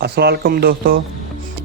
अस्सलाम वालेकुम दोस्तों,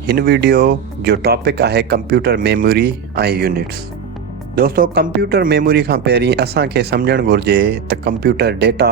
हिन वीडियो जो टॉपिक आहे कंप्यूटर मेमोरी ऐं यूनिट्स। दोस्तों, कंप्यूटर मेमोरी खां पहिरीं असांखे सम्झणु घुरिजे त कंप्यूटर डेटा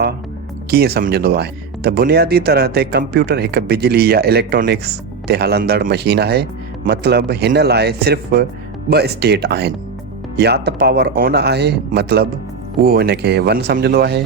कीअं सम्झंदो आहे। त बुनियादी तरह ते कंप्यूटर हिकु बिजली या इलेक्ट्रॉनिक्स ते हलंदड़ मशीन आहे। मतिलबु हिन लाइ सिर्फ़ु 2 स्टेट आहिनि। या त पावर ऑन आहे, मतिलबु उहो हिनखे 1 सम्झंदो आहे,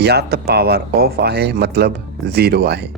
या त पावर ऑफ आहे, मतिलबु 0 आहे।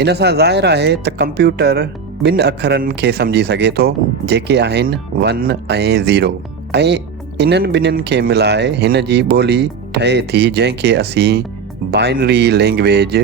इन सां ज़ाहिर आहे त कंप्यूटर 2 अखरनि खे सम्झी सघे थो, जेके आहिनि 1 ऐं 0, ऐं इन्हनि ॿिन्हिनि खे मिलाए हिन जी ॿोली ठहे थी, जंहिंखे असीं बाइनरी लैंग्वेज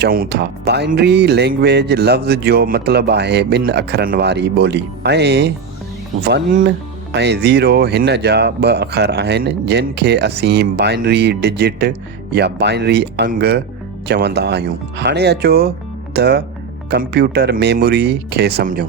चऊं था। बाइनरी लैंग्वेज लफ़्ज़ जो मतिलबु आहे 2 अखरनि वारी ॿोली, ऐं 1 ऐं 0 हिन जा 2 अखर आहिनि, जिन खे असीं बाइनरी डिजिट या बाइनरी अंग चवंदा आहियूं। हाणे अचो त कंप्यूटर मेमोरी खे सम्झूं।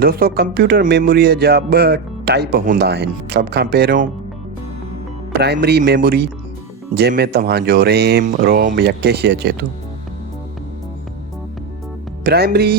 दोस्तों, कंप्यूटर मेमोरीअ जा 2 टाइप हूंदा आहिनि। सभ खां पहिरियों प्राइमरी मेमोरी, जंहिंमें तव्हांजो रैम, रोम या कैशे अचे थो। प्राइमरी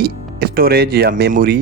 स्टोरेज या मेमोरी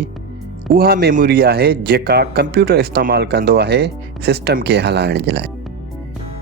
उहा मेमोरी आहे जेका कंप्यूटर इस्तेमालु कंदो आहे सिस्टम खे हलाइण जे लाइ।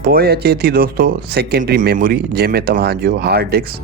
पोइ अचे थी दोस्तों सेकेंडरी मेमोरी, जंहिंमें तव्हांजो hard disk,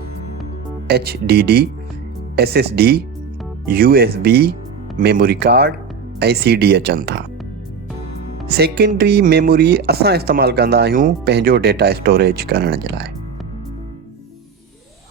HDD, SSD, USB, memory card ऐं CD अचनि था। सेकेंडरी मेमोरी असां इस्तेमालु कंदा आहियूं पंहिंजो डेटा स्टोरेज करण जे लाइ।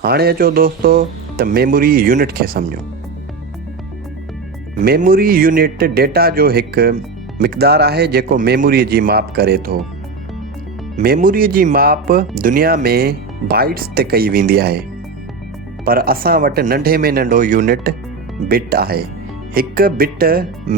हाणे अचो दोस्तों त मेमोरी यूनिट खे सम्झो। मेमोरी यूनिट डेटा जो हिकु मिक़दार आहे जेको मेमोरीअ जी माप करे थो। मेमोरीअ जी माप दुनिया में बाइट्स ते कई वेंदी आहे, पर असां वटि नंढे में नंढो यूनिट बिट आहे। हिकु बिट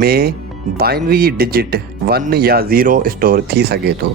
में बाइनरी डिजिट 1 या 0 स्टोर थी सघे थो।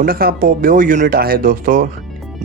उन खां पोइ ॿियो यूनिट आहे दोस्तों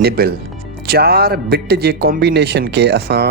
निबल। 4 बिट जे कॉम्बिनेशन खे असां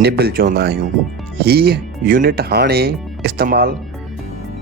निबल चवंदा आहियूं। हीअ यूनिट हाणे इस्तेमालु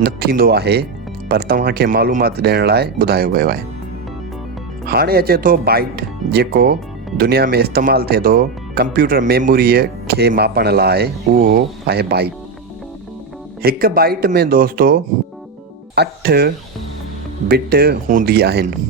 न थींदो आहे, पर तव्हांखे मालूमात ॾियण लाइ ॿुधायो वियो आहे। हाणे अचे थो बाइट, जेको दुनिया में इस्तेमालु थिए थो कंप्यूटर मेमोरीअ खे मापण लाइ। उहो आहे बाइट। हिकु बाइट में दोस्तों 8 बिट हूंदी आहिनि।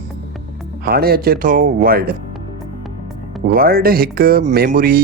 हाणे अचे थो वर्ड। वर्ड हिकु मेमोरी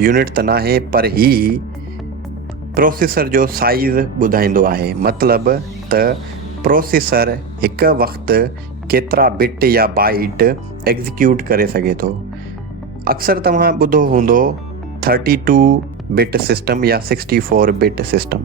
यूनिट त नाहे, पर ही प्रोसेसर जो साइज़ ॿुधाईंदो आहे। मतिलबु त प्रोसेसर हिकु वक़्तु केतिरा बिट या बाइट एग्ज़ीक्यूट करे सघे थो। अक्सर तव्हां ॿुधो हूंदो 32 बिट सिस्टम या 64 बिट सिस्टम।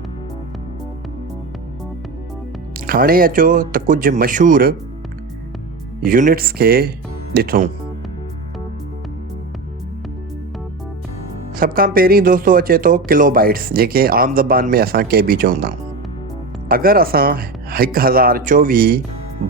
हाणे अचो त कुझु मशहूरु यूनिट्स खे ॾिसूं। सभ खां पहिरीं दोस्तों अचे थो किलोबाइट्स, जेके आम ज़बान में असां KB चवंदा आहियूं। अगरि असां 1024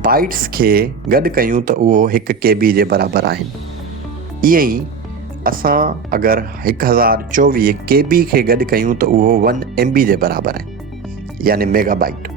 बाइट्स खे गॾु कयूं त उहो 1 KB जे बराबरि आहिनि। ईअं ई असां अगरि 1024 KB खे गॾु कयूं त उहो 1 MB जे बराबरि आहिनि, यानी मेगाबाइट।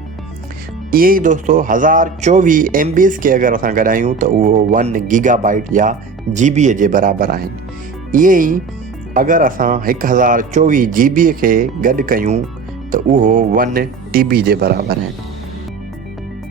ईअं ई दोस्तों 1024 MBs खे अगरि असां गॾायूं त उहो 1 गीगाबाइट या GB जे बराबरि आहिनि। ईअं ई अगरि असां 1024 GB खे गॾु कयूं त उहो 1 TB जे बराबरि आहिनि।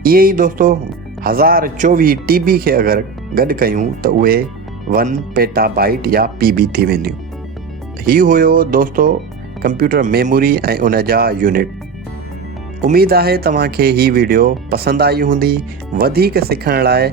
ईअं ई दोस्तों 1024 TB खे अगरि गॾु कयूं त उहे 1 पेटाबाइट या PB थी वेंदियूं। हीउ हुयो दोस्तों कंप्यूटर मेमोरी ऐं उन जा यूनिट। उमेद आहे तव्हांखे ही वीडियो पसंदि आई हूंदी। वधीक सिखण लाइ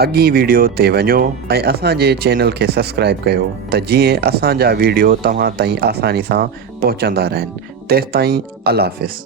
अॻी वीडियो ते वञो ऐं असांजे चैनल खे सब्सक्राइब कयो, त जीअं असांजा वीडियो तव्हां ताईं आसानी सां पहुचंदा रहनि। तेसिताईं अल्लाह हाफ़िज़।